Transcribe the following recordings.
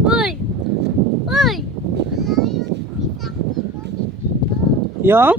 Uy! Uy! Yung?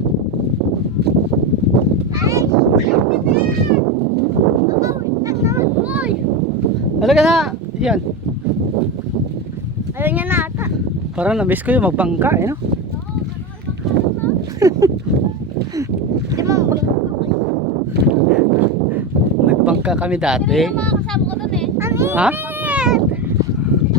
Uy! Halika na. Yan. Ayaw niya na ata. Parang na-miss ko yung magbangka eh, no? Di mo, Nagbangka kami dati. yung mga kasama ko doon eh. Ha?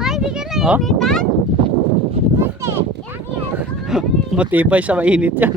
Ay, hindi ka Oh? nainitan? Matibay sa mainit yan.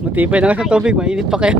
Matibay na nga sa tubig, mainit pa kaya.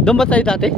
Doon ba tayo dati?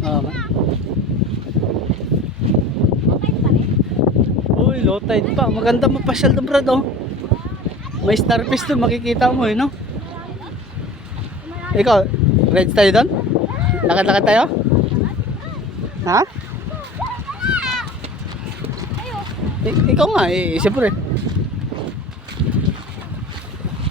Oo nga. Uy, low tide pa. Maganda mapasyal doon, Brad, oh. May starfish doon, makikita mo eh, no? Ikaw, ready tayo doon? Lakad-lakad tayo? Ha? Ikaw nga eh, siyempre.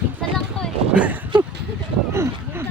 Minsan lang to eh. Minsan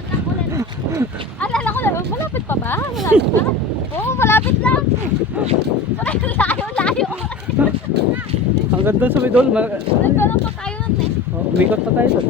lang ulit. Alala ko lang, malapit pa ba? Malapit pa? Oo, malapit lang. Ay, layo-layo. Hanggang doon sa Midol. Nagkaroon pa tayo nun eh. Umikot pa tayo doon.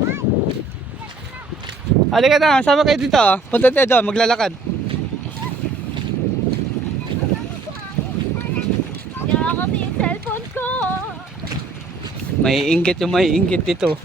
Halika na, sama kayo dito. Punta tayo doon, maglalakad. Kaya kasi yung cellphone ko. May inggit dito.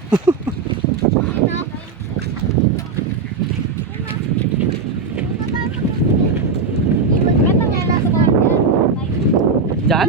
Diyan?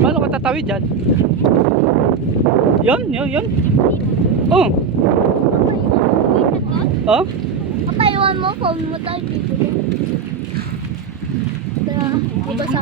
Paano ka tatawid dyan? Yun. Oh. Oh? Kapayuan mo, phone mo tayo dito. Tara, bubasa.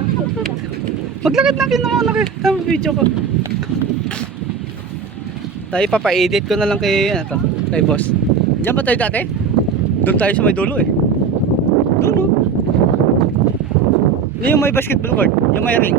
Maglakad na kayo naman nakita video ko. Tayo papa-edit ko na lang kay boss. Diyan ba tayo dati? Doon tayo sa may dulo eh. Doon oh. Yung may basketball court, yung may ring.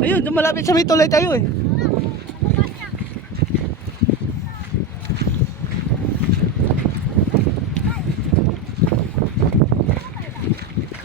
Ayun, doon malapit sa may tulay tayo eh.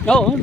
Oo.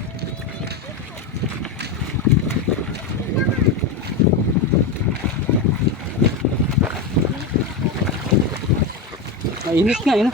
Mainit nga eh. No?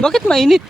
Bakit mainit?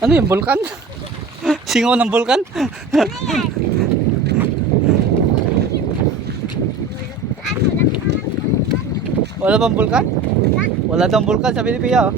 Ano yung bulkan? Singaw ng bulkan? Wala bang bulkan? Wala daw bulkan sa Pilipinas oh.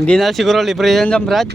Hindi na siguro libre yan dyan, Brad.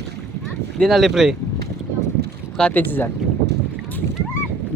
Hindi na libre. Cottage dyan.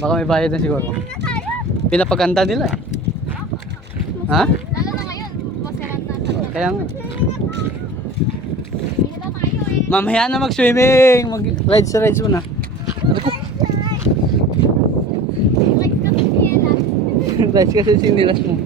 Baka may bayad na siguro. Pinapaganda nila eh. Ha? Lalo na ngayon, masarap na. Kaya nga. Hindi na tayo eh. Mamaya na mag-swimming. Mag-rides muna. Ano ko? Like kasi nila. Rides kasi sinilas mo.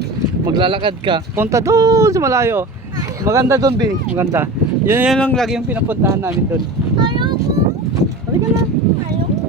Maglalakad ka. Punta doon sa malayo. Maganda doon, B. Maganda. Yun lang lagi yung pinapuntahan namin doon. Ayoko. Halika na. Ayoko.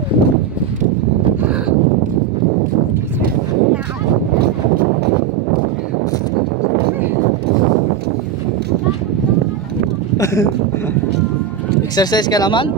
Exercise ka naman?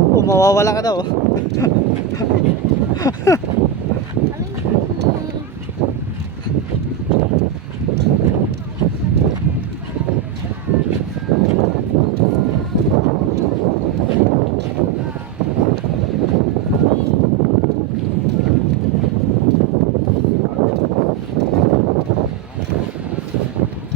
Oh, mawawala ka daw.